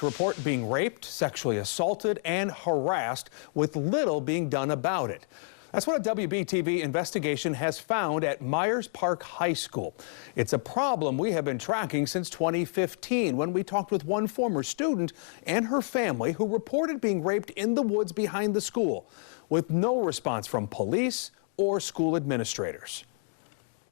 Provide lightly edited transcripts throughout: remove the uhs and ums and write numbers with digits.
students report being raped, sexually assaulted, and harassed with little being done about it. That's what a WBTV investigation has found at Myers Park High School. It's a problem we have been tracking since 2015 when we talked with one former student and her family who reported being raped in the woods behind the school, with no response from police or school administrators.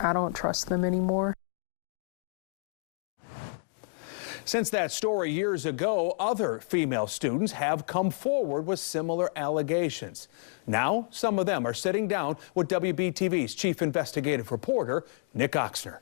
I don't trust them anymore. Since that story years ago, other female students have come forward with similar allegations. Now, some of them are sitting down with WBTV's chief investigative reporter, Nick Oxner.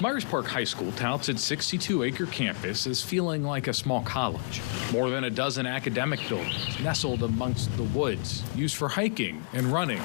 Myers Park High School touts its 62-acre campus as feeling like a small college. More than a dozen academic buildings nestled amongst the woods, used for hiking and running.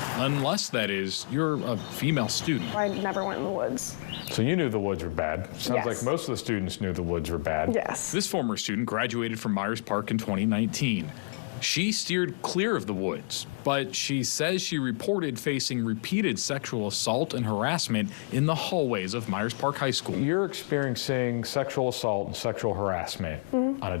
Unless, that is, you're a female student. I never went in the woods. So you knew the woods were bad. Sounds Yes. like most of the students knew the woods were bad. Yes. This former student graduated from Myers Park in 2019. She steered clear of the woods, but she says she reported facing repeated sexual assault and harassment in the hallways of Myers Park High School. You're experiencing sexual assault and sexual harassment on a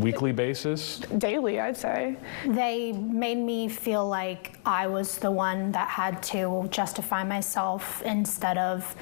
weekly basis? Daily, I'd say. They made me feel like I was the one that had to justify myself instead of,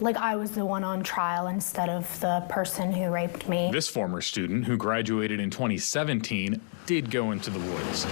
like I was the one on trial instead of the person who raped me. This former student, who graduated in 2017, did go into the woods.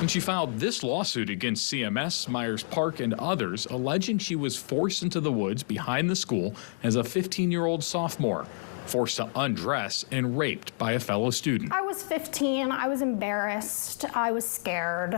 And she filed this lawsuit against CMS, Myers Park, and others, alleging she was forced into the woods behind the school as a 15-year-old sophomore, forced to undress and raped by a fellow student. I was 15, I was embarrassed, I was scared.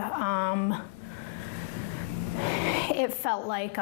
It felt like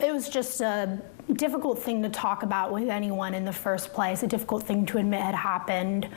it was just a difficult thing to talk about with anyone in the first place, a difficult thing to admit had happened.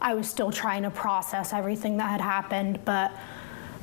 I was still trying to process everything that had happened, but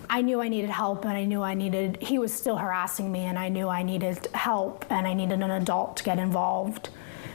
I knew I needed help, and I knew he was still harassing me, and I knew I needed help, and I needed an adult to get involved.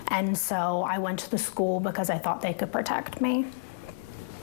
And so I went to the school because I thought they could protect me.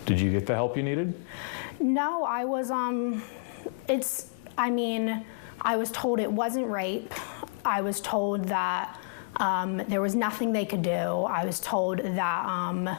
Did you get the help you needed? No, I was, I was told it wasn't rape. I was told that there was nothing they could do. I was told that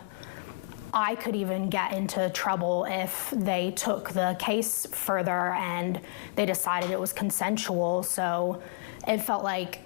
I could even get into trouble if they took the case further and they decided it was consensual. So it felt like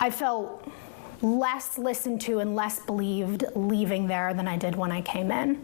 I felt less listened to and less believed leaving there than I did when I came in.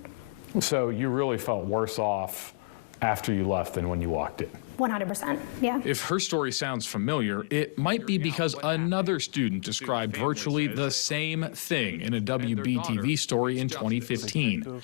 So you really felt worse off after you left than when you walked in? 100%, yeah. If her story sounds familiar, it might be because another student described virtually the same thing in a WBTV story in 2015.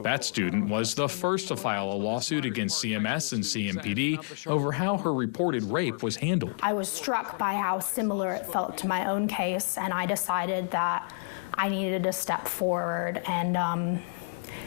That student was the first to file a lawsuit against CMS and CMPD over how her reported rape was handled. I was struck by how similar it felt to my own case, and I decided that I needed to step forward and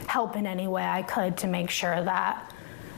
help in any way I could to make sure that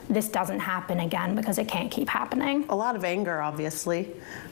this doesn't happen again, because it can't keep happening. A lot of anger, obviously,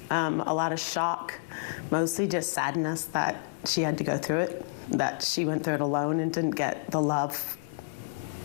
a lot of shock, mostly just sadness that she had to go through it, that she went through it alone and didn't get the love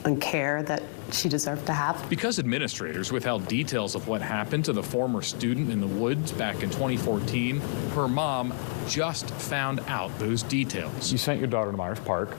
and care that she deserved to have. Because administrators withheld details of what happened to the former student in the woods back in 2014, her mom just found out those details. You sent your daughter to Myers Park.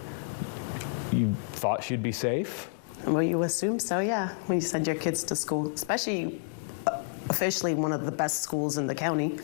You thought she'd be safe? Well, you assume so, yeah, when you send your kids to school, especially officially one of the best schools in the county.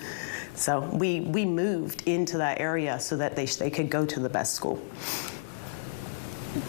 So we moved into that area so that they could go to the best school.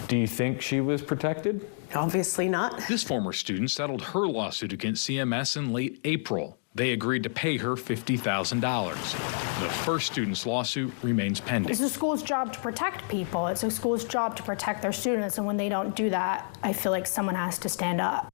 Do you think she was protected? Obviously not. This former student settled her lawsuit against CMS in late April. They agreed to pay her $50,000. The first student's lawsuit remains pending. It's a school's job to protect people. It's a school's job to protect their students, and when they don't do that, I feel like someone has to stand up.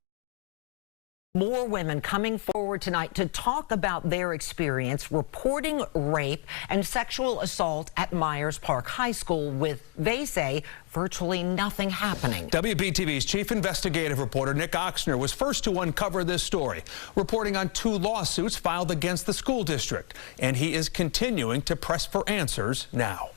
More women coming forward tonight to talk about their experience reporting rape and sexual assault at Myers Park High School with, they say, virtually nothing happening. WBTV's chief investigative reporter Nick Oxner was first to uncover this story, reporting on 2 lawsuits filed against the school district, and he is continuing to press for answers now.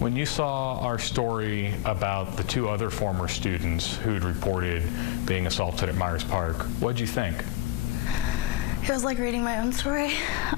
When you saw our story about the 2 other former students who'd reported being assaulted at Myers Park, what'd you think? It was like reading my own story.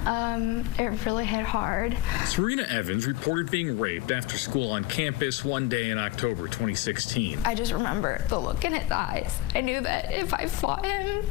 It really hit hard. Serena Evans reported being raped after school on campus one day in October 2016. I just remember the look in his eyes. I knew that if I fought him,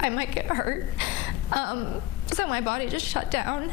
I might get hurt. So my body just shut down.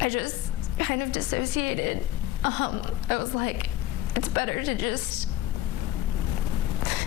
I just kind of dissociated. I was like, it's better to just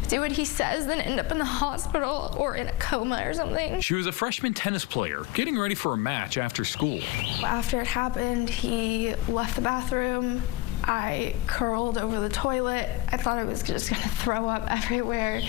do what he says than end up in the hospital or in a coma or something. She was a freshman tennis player getting ready for a match after school. After it happened, he left the bathroom. I curled over the toilet. I thought I was just gonna throw up everywhere.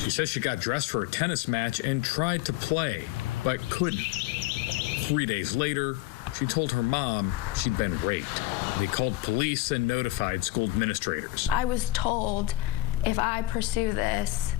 She says she got dressed for a tennis match and tried to play, but couldn't. 3 days later, she told her mom she'd been raped. They called police and notified school administrators. I was told if I pursue this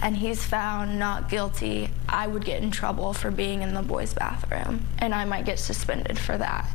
and he's found not guilty, I would get in trouble for being in the boys' bathroom, and I might get suspended for that.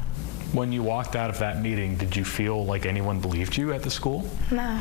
When you walked out of that meeting, did you feel like anyone believed you at the school? No,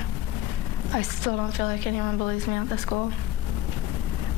I still don't feel like anyone believes me at the school.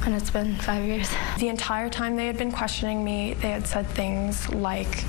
And it's been 5 years. The entire time they had been questioning me, they had said things like,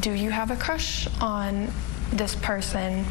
do you have a crush on this person?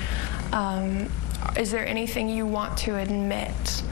Is there anything you want to admit?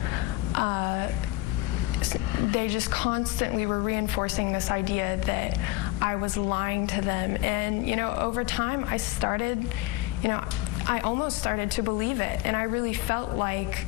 They just constantly were reinforcing this idea that I was lying to them. And, you know, over time, I started, I almost started to believe it. And I really felt like,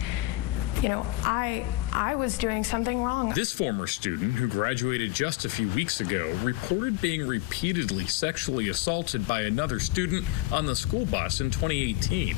I was doing something wrong. This former student, who graduated just a few weeks ago, reported being repeatedly sexually assaulted by another student on the school bus in 2018.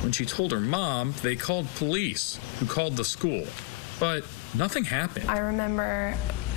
When she told her mom, they called police, who called the school. But nothing happened. I remember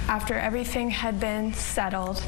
after everything had been settled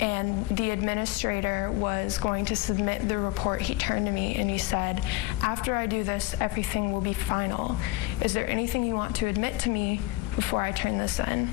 and the administrator was going to submit the report, he turned to me and he said, after I do this, everything will be final. Is there anything you want to admit to me before I turn this in?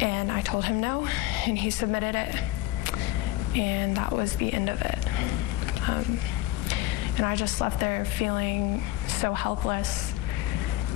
And I told him no, and he submitted it. And that was the end of it. And I just left there feeling so helpless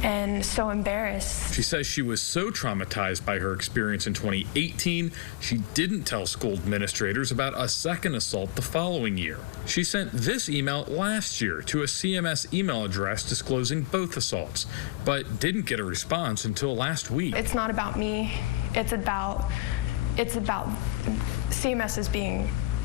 and so embarrassed. She says she was so traumatized by her experience in 2018, she didn't tell school administrators about a second assault the following year. She sent this email last year to a CMS email address disclosing both assaults, but didn't get a response until last week. It's not about me. It's about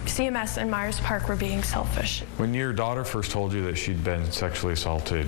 CMS and Myers Park were being selfish. When your daughter first told you that she'd been sexually assaulted,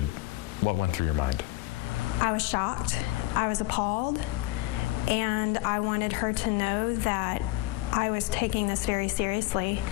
what went through your mind? I was shocked, I was appalled, and I wanted her to know that I was taking this very seriously.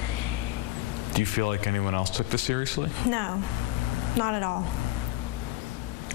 Do you feel like anyone else took this seriously? No, not at all.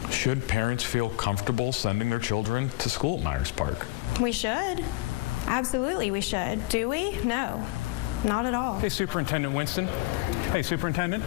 Should parents feel comfortable sending their children to school at Myers Park? We should. Absolutely we should. Do we? No, not at all. Hey, Superintendent Winston. Hey, Superintendent.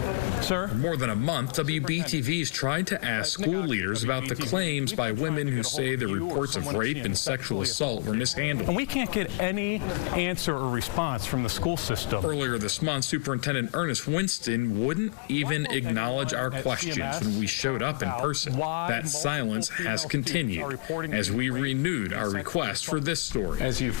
Sir? For more than a month, WBTV's tried to ask school leaders about the claims by women who say the reports of rape and sexual assault were mishandled. And we can't get any answer or response from the school system. Earlier this month, Superintendent Ernest Winston wouldn't even acknowledge our questions when we showed up in person. That silence has continued as we renewed our request for this story. As you've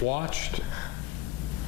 watched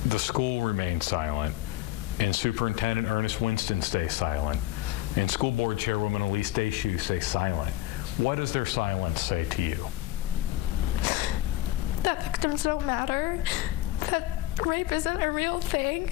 the school remain silent, and Superintendent Ernest Winston stay silent, and School Board Chairwoman Elise Deshoe stay silent, what does their silence say to you? That victims don't matter, that rape isn't a real thing,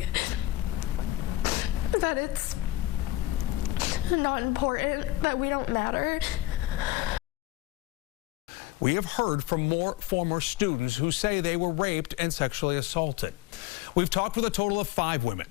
that it's not important, that we don't matter. We have heard from more former students who say they were raped and sexually assaulted. We've talked with a total of 5 women,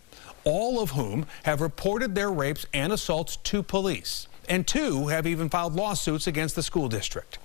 all of whom have reported their rapes and assaults to police, and 2 have even filed lawsuits against the school district.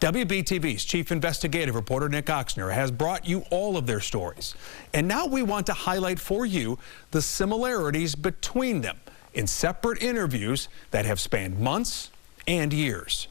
WBTV's chief investigative reporter Nick Oxner has brought you all of their stories, and now we want to highlight for you the similarities between them in separate interviews that have spanned months and years.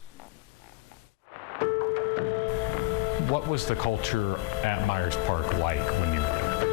What was the culture at Myers Park like when you were there?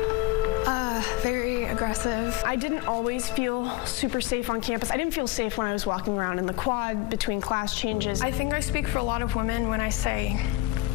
Very aggressive. I didn't always feel super safe on campus. I didn't feel safe when I was walking around in the quad between class changes. I think I speak for a lot of women when I say,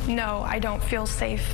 no, I don't feel safe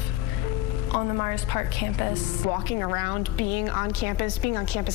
on the Myers Park campus. Walking around, being on campus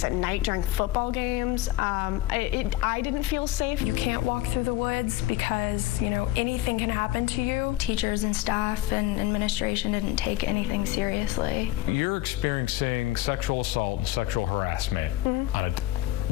at night during football games, I didn't feel safe. You can't walk through the woods because, you know, anything can happen to you. Teachers and staff and administration didn't take anything seriously. You're experiencing sexual assault and sexual harassment on a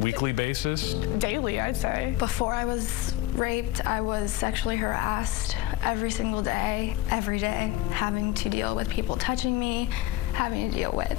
weekly basis? Daily, I'd say. Before I was raped, I was sexually harassed every single day, every day, having to deal with people touching me, having to deal with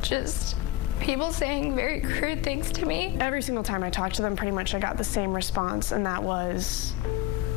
just people saying very crude things to me. Every single time I talked to them, pretty much I got the same response, and that was,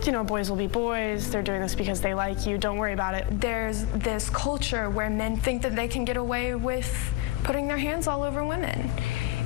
you know, boys will be boys, they're doing this because they like you, don't worry about it. There's this culture where men think that they can get away with putting their hands all over women.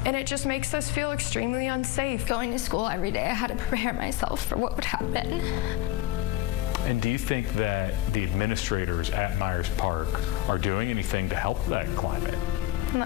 And it just makes us feel extremely unsafe. Going to school every day, I had to prepare myself for what would happen. And do you think that the administrators at Myers Park are doing anything to help that climate? No.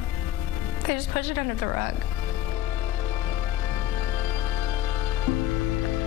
They just push it under the rug.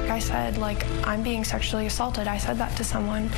I said, like, I'm being sexually assaulted. I said that to someone,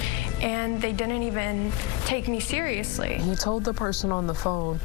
and they didn't even take me seriously. He told the person on the phone,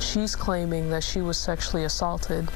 she's claiming that she was sexually assaulted.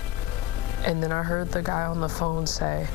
And then I heard the guy on the phone say,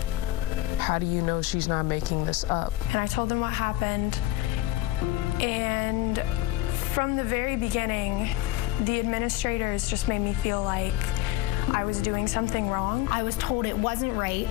how do you know she's not making this up? And I told them what happened. And from the very beginning, the administrators just made me feel like I was doing something wrong. I was told it wasn't rape.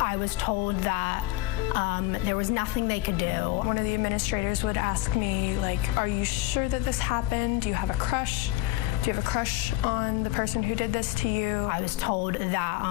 I was told that there was nothing they could do. One of the administrators would ask me, like, are you sure that this happened? Do you have a crush? Do you have a crush on the person who did this to you? I was told that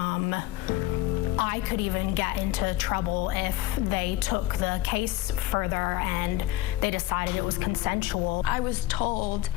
I could even get into trouble if they took the case further and they decided it was consensual. I was told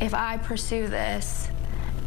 if I pursue this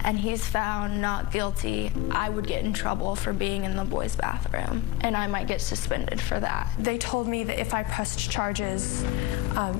and he's found not guilty, I would get in trouble for being in the boys' bathroom, and I might get suspended for that. They told me that if I pressed charges,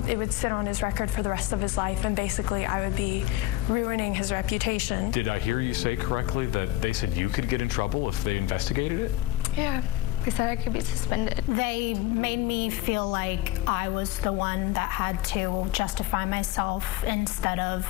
it would sit on his record for the rest of his life, and basically I would be ruining his reputation. Did I hear you say correctly that they said you could get in trouble if they investigated it? Yeah. They said I could be suspended. They made me feel like I was the one that had to justify myself instead of,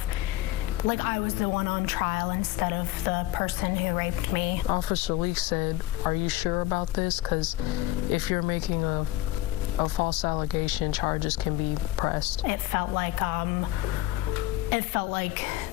like, I was the one on trial instead of the person who raped me. Officer Lee said, are you sure about this? Because if you're making a false allegation, charges can be pressed. It felt like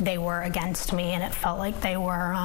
they were against me, and it felt like they were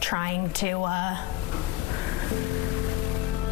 trying to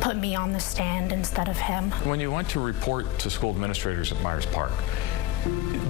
put me on the stand instead of him. When you went to report to school administrators at Myers Park,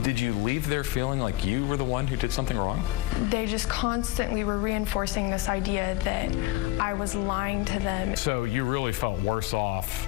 did you leave there feeling like you were the one who did something wrong? They just constantly were reinforcing this idea that I was lying to them. So you really felt worse off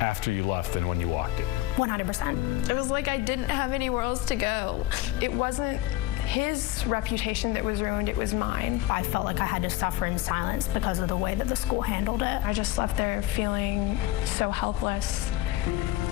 after you left than when you walked in? 100%. It was like I didn't have anywhere else to go. It wasn't his reputation that was ruined, it was mine. I felt like I had to suffer in silence because of the way that the school handled it. I just left there feeling so helpless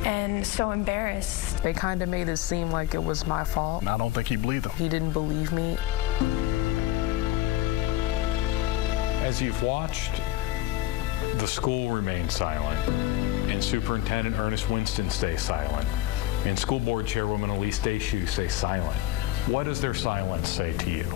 and so embarrassed. They kind of made it seem like it was my fault. I don't think he believed them. He didn't believe me. As you've watched the school remain silent, and Superintendent Ernest Winston stay silent, and School Board Chairwoman Elise Deshoe stay silent, what does their silence say to you?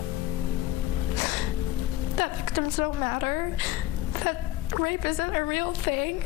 That victims don't matter, that rape isn't a real thing,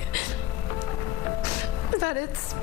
that it's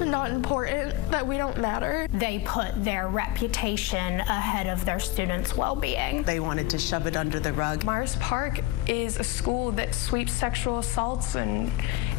not important, that we don't matter. They put their reputation ahead of their students' well-being. They wanted to shove it under the rug. Myers Park is a school that sweeps sexual assaults and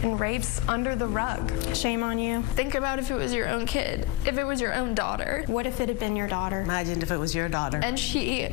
rapes under the rug. Shame on you. Think about if it was your own kid, if it was your own daughter. What if it had been your daughter? Imagine if it was your daughter. And she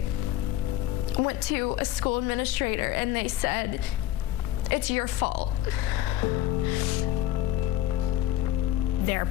went to a school administrator and they said, it's your fault. They're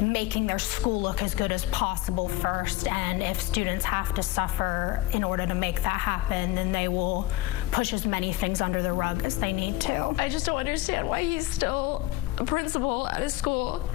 making their school look as good as possible first, and if students have to suffer in order to make that happen, then they will push as many things under the rug as they need to. I just don't understand why he's still a principal at his school.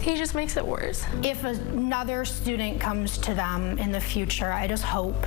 He just makes it worse. If another student comes to them in the future, I just hope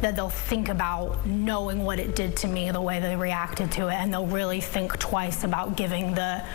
that they'll think about knowing what it did to me, the way they reacted to it, and they'll really think twice about giving that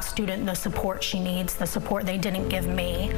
student the support she needs, the support they didn't give me,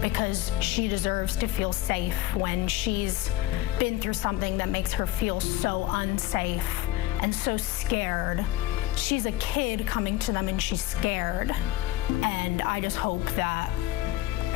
because she deserves to feel safe when she's been through something that makes her feel so unsafe and so scared. She's a kid coming to them and she's scared, and I just hope that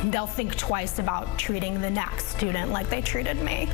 they'll think twice about treating the next student like they treated me.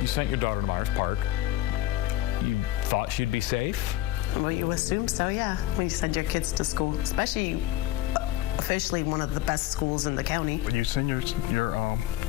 You sent your daughter to Myers Park. You thought she'd be safe? Well, you assume so, yeah, when you send your kids to school, especially officially one of the best schools in the county. When you send your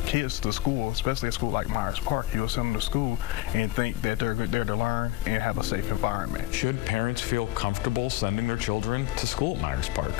kids to school, especially a school like Myers Park, you'll send them to school and think that they're there to learn and have a safe environment. Should parents feel comfortable sending their children to school at Myers Park?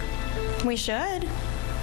We should.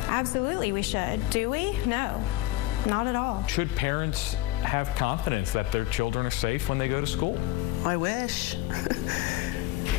Absolutely, we should. Do we? No, not at all. Should parents have confidence that their children are safe when they go to school? I wish,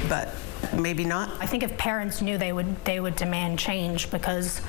but maybe not. I think if parents knew, they would demand change, because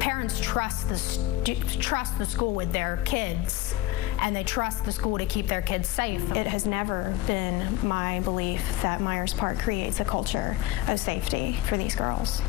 parents trust the school with their kids, and they trust the school to keep their kids safe. It has never been my belief that Myers Park creates a culture of safety for these girls.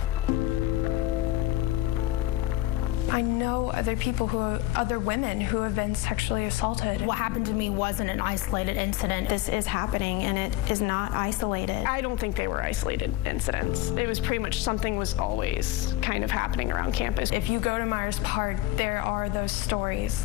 I know other women who have been sexually assaulted. What happened to me wasn't an isolated incident. This is happening, and it is not isolated. I don't think they were isolated incidents. It was pretty much something was always kind of happening around campus. If you go to Myers Park, there are those stories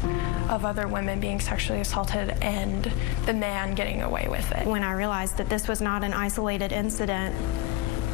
of other women being sexually assaulted and the man getting away with it. When I realized that this was not an isolated incident,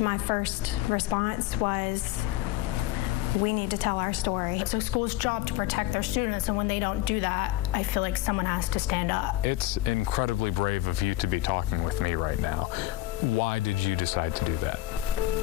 my first response was, we need to tell our story. It's a school's job to protect their students, and when they don't do that, I feel like someone has to stand up. It's incredibly brave of you to be talking with me right now. Why did you decide to do that?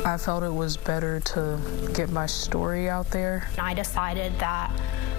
I felt it was better to get my story out there. I decided that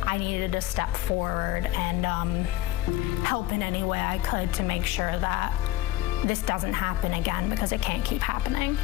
I needed to step forward and help in any way I could to make sure that this doesn't happen again, because it can't keep happening.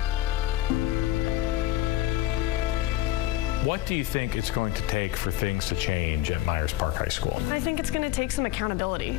What do you think it's going to take for things to change at Myers Park High School? I think it's going to take some accountability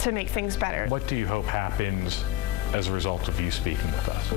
to make things better. What do you hope happens as a result of you speaking with us?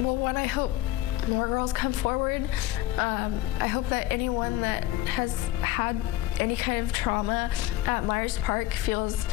Well, one, I hope more girls come forward. I hope that anyone that has had any kind of trauma at Myers Park feels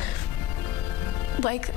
like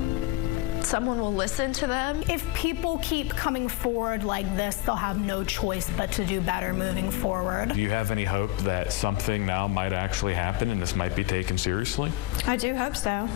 someone will listen to them. If people keep coming forward like this, they'll have no choice but to do better moving forward. Do you have any hope that something now might actually happen and this might be taken seriously? I do hope so.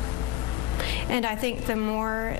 And I think the more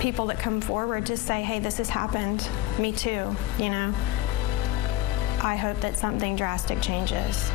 people that come forward just say, hey, this has happened, me too, you know, I hope that something drastic changes.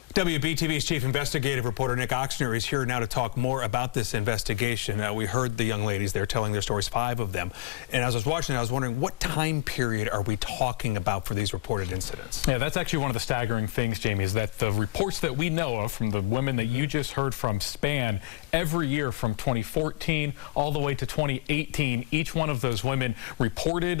WBTV's chief investigative reporter Nick Oxner is here now to talk more about this investigation. We heard the young ladies there telling their stories, 5 of them. And as I was watching, I was wondering, what time period are we talking about for these reported incidents? Yeah, that's actually one of the staggering things, Jamie, is that the reports that we know of from the women that you just heard from span every year from 2014 all the way to 2018. Each one of those women reported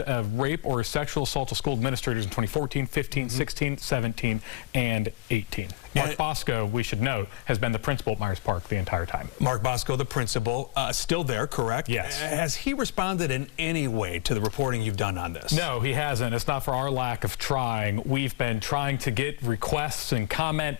a rape or a sexual assault to school administrators in 2014, 15, 16, 17, and 18. Mark Bosco, we should note, has been the principal at Myers Park the entire time. Mark Bosco, the principal, still there, correct? Yes. Has he responded in any way to the reporting you've done on this? No, he hasn't. It's not for our lack of trying. We've been trying to get requests and comment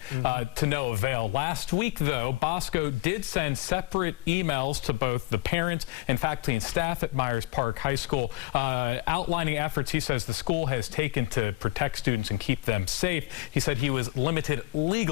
to no avail. Last week, though, Bosco did send separate emails to both the parents and faculty and staff at Myers Park High School outlining efforts he says the school has taken to protect students and keep them safe. He said he was limited legally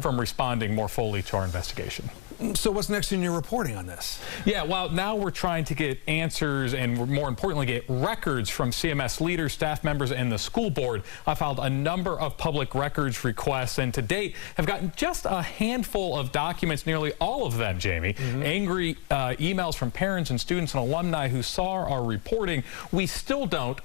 from responding more fully to our investigation. So what's next in your reporting on this? Yeah, well, now we're trying to get answers and, more importantly, get records from CMS leaders, staff members, and the school board. I filed a number of public records requests, and to date have gotten just a handful of documents, nearly all of them, Jamie. Angry emails from parents and students and alumni who saw our reporting. We still don't,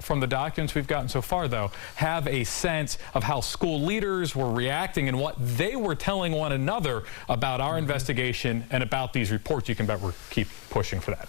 from the documents we've gotten so far, though, have a sense of how school leaders were reacting and what they were telling one another about our investigation and about these reports. You can bet we'll keep pushing for that.